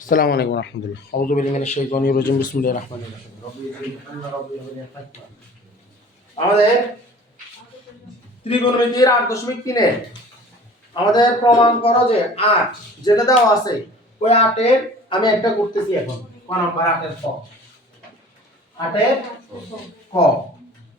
আসসালামু আলাইকুম রহমতুল্লাহ। আউযু বিল্লাহি মিনাশ শাইতানির রাজিম। বিসমিল্লাহির রাহমানির রাহিম। আমাদের ত্রিকোণমিতির 8.3 আমাদের প্রমাণ করো যে 8 যেটা দেওয়া আছে ওই 8 এর আমি একটা করতেছি এখন ক নাম্বার 8 এর ক 8 এর ক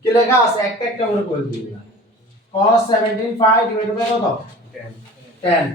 কি লেখা আছে একটা একটা করে দিই। cos 17 5 ডিভাইডেড বাই কত 10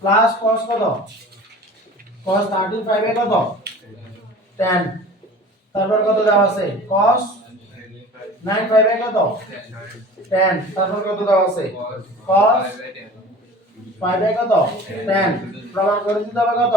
প্লাস cos কত cos 35 এ কত 10 তারপর কত দেওয়া আছে cos 95 এ কত 10 তারপর কত দেওয়া আছে cos 5 এ কত 10 প্রমাণ করে দিতে হবে কত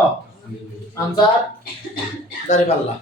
आंसर দাঁড়িপাল্লা।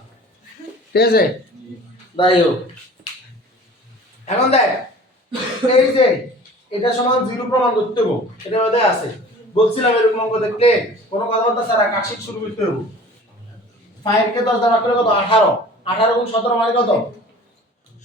ঠিক আছে দাঁড়িও। এখন দেখ এই যে এটা সমান 0 প্রমাণ করতে হবে, এটা মধ্যে আছে বলছিলাম এরকম অঙ্ক দেখলে কোনো কথাবার্তা ছাড়া কাশিক শুরু করতে হবে। 5 কে 10 দ্বারা করে কত 18 18 গুণ 17 মানে কত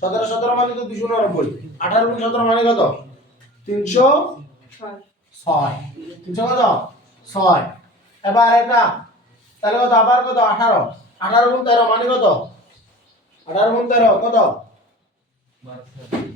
17 17 মানে তো 299 18 গুণ 17 মানে কত 306 300 কত 6 এবার এটা তাহলে কত আবার কত 18 18 গুণ 13 মানে কত 18 গুণ 13 কত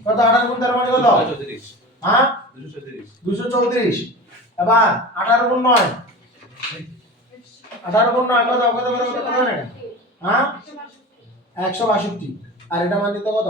কত 18 গুণ 13 মানে কত 234 হ্যাঁ 234 এবার 18 গুণ 9 18 গুণ 9 কত কত কত কত না হ্যাঁ 162 আর এটা মান দিতে কত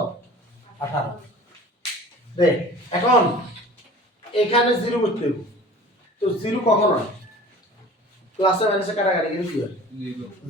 18 দেখ এখন এখানে 0 করতে হবে তো 0 কখন হয় প্লাসে মাইনাসে কাটাকাটি কিন্তু কি হয়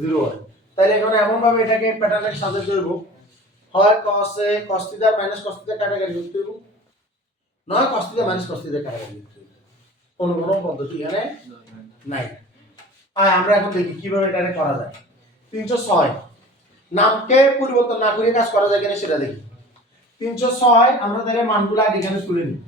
0 হয়। তাহলে এখন এমন ভাবে এটাকে প্যাটার্নে সাজাতে দেব হয় cos এ cos theta minus cos theta কাটাকাটি করতে হবে নয় cos theta minus cos theta কাটাকাটি করতে হবে। কোন পদ্ধতি এখানে নাই। আর আমরা এখন দেখি কিভাবে এটাকে করা যায়। 306 নামকে পরিবর্তন না করে কাজ করা যায় কিনা সেটা দেখি। 306 আমরা তাহলে মানগুলো আগে এখানে তুলে নিই।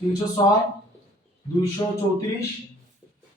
306 234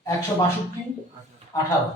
162 18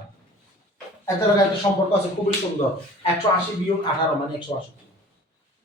এত রকম একটা সম্পর্ক আছে খুবই সুন্দর 180 বিয়োগ 18 মানে 162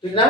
ঠিক না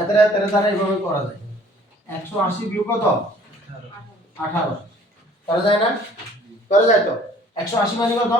এত দ্বারা এইভাবে করা যায় 180 বিয়োগ কত 18 করা যায় না করা যায় তো 180 মানে কত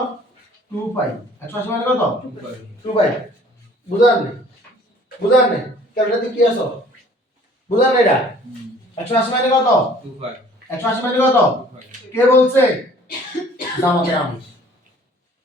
2 পাই 180 মানে কত 2 পাই বুঝান নেই ক্যালকুলেটর কি আছে বুঝান এটা 180 মানে কত 2 পাই 180 মানে কত কে বলছে জামাতে আমি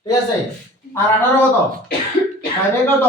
ঠিক আছে আর 18 কত 5 কত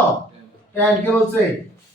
10 কে বলছে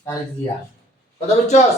তারিখ দিয়া কত বুঝছস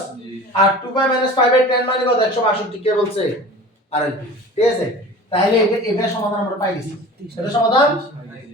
আর 2 পাই - 5 এর 10 মানে কত 162 কে বলছে আর ঠিক আছে তাহলে এটা সমাধান আমরা পাই গেছি এটা সমাধান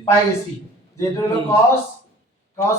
পাই গেছি যেটা হলো cos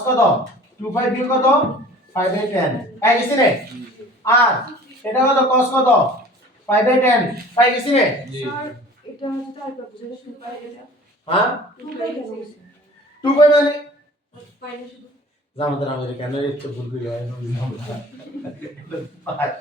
কত 2 পাই বিয়োগ কত 5 এর 10 পাই গেছি রে আর এটা কত cos কত 5 এর 10 পাই গেছি রে স্যার এটা হচ্ছে তার বুঝাতে শুরু পাই এটা হ্যাঁ 2 পাই গেছে 2 পাই মানে পাই না শুধু জামাতের আমাদের কেন একটু ভুল করে হয়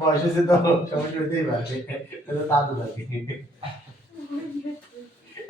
বয়স হয়েছে তো সমস্যা হতেই পারে এটা তা তো লাগে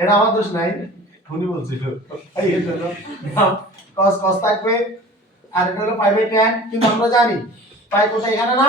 এটা আমার দোষ নাই উনি বলছিল এই এর জন্য cos থাকবে আর এটা হলো 5 বাই 10 কিন্তু আমরা জানি পাই কোথায় এখানে না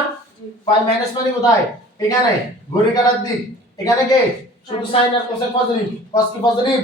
পাই মাইনাস মানে কোথায় এখানে ঘড়ি কাটার দিক এখানে কে শুধু সাইন আর কোসের পজিটিভ cos কি পজিটিভ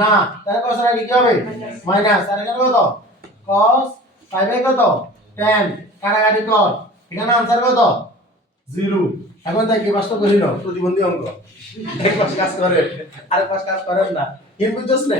না তাহলে cos এর আগে কি হবে মাইনাস আর এখানে কত cos 5 বাই কত 10 কাটাকাটি কর এখানে आंसर কত 0 এখন তাই কি বাস্তব করি নাও প্রতিবন্ধী অঙ্ক এক পাশ কাজ করে আরেক পাশ কাজ করে না কি বুঝছস না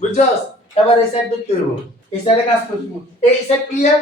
বুঝছস এবার এই সাইড দেখতে হইব এই সাইডে কাজ করতে এই সাইড ক্লিয়ার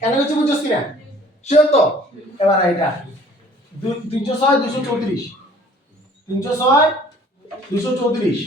কেন কিছু বুঝছস কিনা শিওর তো এবার এটা 306 234 306 234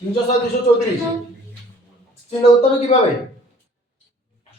306 234 চিন্তা করতে হবে কিভাবে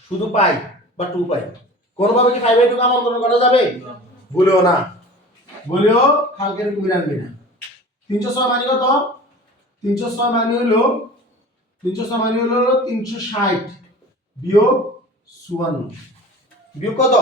শুধু পাই বা 2 পাই কোন ভাবে কি 5 বাই 2 আমন্ত্রণ করা যাবে বলেও খালকের কুমির আনবে না 306 মানে কত 306 মানে হলো 360 বিয়োগ 54 বিয়োগ কত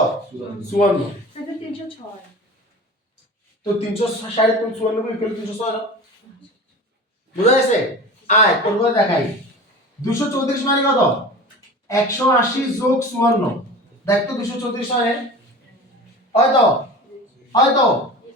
54 এটা 306 তো 360 কোণ 54 ইকুয়াল 306 না বুঝা গেছে আয় করব দেখাই 234 মানে কত 180 যোগ 54 দেখ তো 234 মানে হয়তো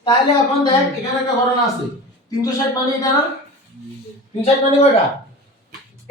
তাহলে এখন দেখ এখানে একটা ঘটনা আছে 360 মানে এটা না 360 মানে কয়টা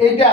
এইটা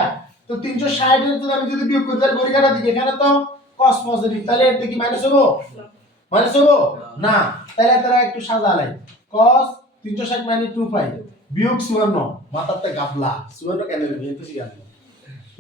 তো 360 এর যদি আমি যদি বিয়োগ করি তাহলে ঘড়ি কাটা দিকে এখানে তো cos পজিটিভ তাহলে এটা কি মাইনাস হবো না তাহলে তারা একটু সাজালাই cos 360 মানে 2 পাই বিয়োগ 54 মাথাতে গাবলা 54 কেন লিখি তো শিখানো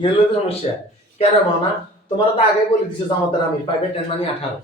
এলো তো সমস্যা কেন মানা তোমার তো আগেই বলে দিছো জামাতের আমি 5 এর 10 মানে 18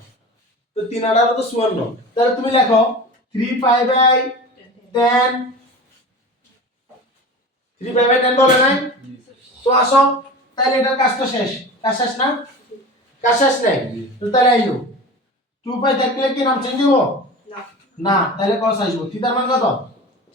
তো 3 18 তো 54 তাহলে তুমি লেখো 3 5 বাই 10 3 5 বাই 10 বলে নাই তো আসো তাহলে এটার কাজ তো শেষ না কাজ শেষ নেই তো তাহলে আইও 2 পাই থাকলে কি নাম চেঞ্জ হবো না তাহলে cos আসবো থিটার মান কত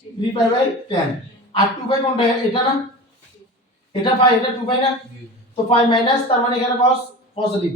3 পাই বাই 10 আর 2 পাই কোনটা এটা না এটা পাই এটা 2 পাই না তো পাই মাইনাস তার মানে এখানে cos পজিটিভ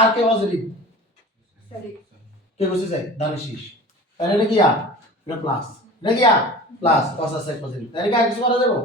আর কে পজিটিভ কে বসে যায় দানিশিস তাহলে এটা কি এটা প্লাস এটা কি প্লাস cos আছে পজিটিভ তাহলে কি আর কিছু করা যাবে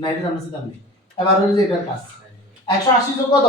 না এটা আমরা সিদ্ধান্ত নেই এবার হলো যে এটার কাজ 180 যোগ কত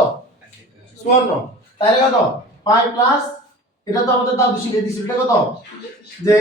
54 তাহলে কত 5 প্লাস এটা তো আমাদের দাদু শিখিয়ে দিছিল এটা কত যে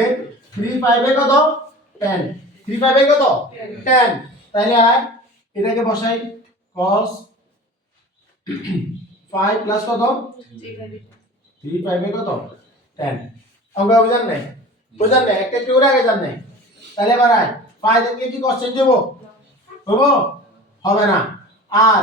3 5 এ কত 10 3 5 এ কত 10 তাহলে আর এটাকে বসাই cos 5 প্লাস কত 3 5 এ কত 10 আমরা বুঝান নাই একটা একটু করে আগে জান নাই তাহলে এবার আয় 5 থেকে কি cos চেঞ্জ হবো হবে না আর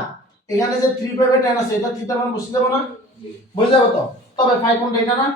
এখানে যে 3 5 এ 10 আছে এটা থিটার মান বসিয়ে দেব না বুঝে যাবে তো তবে 5 কোনটা এটা না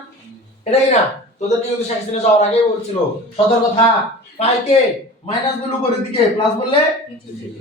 এটা কি না তোদের কি কিন্তু সেকশনে যাওয়ার আগে বলছিল সতর্ক থাক 5 কে মাইনাস বলে উপরের দিকে প্লাস বললে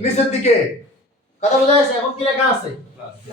নিচের দিকে কথা বোঝা যাচ্ছে এখন কি লেখা আছে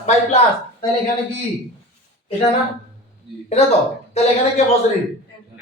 5 প্লাস তাহলে এখানে কি এটা না এটা তো তাহলে এখানে কে পজিটিভ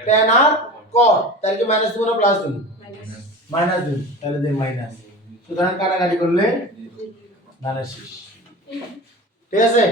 10 আর cos তাহলে কি মাইনাস দিব না প্লাস দিব মাইনাস দিব তাহলে দে মাইনাস সুতরাং কাটাকাটি করলে দানের শেষ ঠিক আছে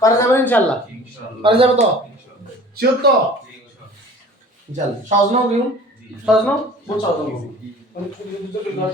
পারা যাবে ইনশাআল্লাহ পারা যাবে তো শিওর তো ইনশাআল্লাহ সহজ নাও কি সহজ নাও বহুত সহজ নাও আমি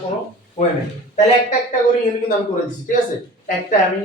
কোনো হয় নাই তাহলে একটা একটা করে এনে কিন্তু আমি করে দিছি ঠিক আছে একটা আমি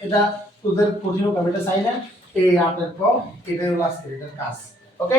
এটা তোদের কঠিন হবে এটা চাই না এই আপনার পর এটাই হলো আজকের এটার কাজ ওকে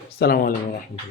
আসসালামু আলাইকুম ওয়া রাহমাতুল্লাহ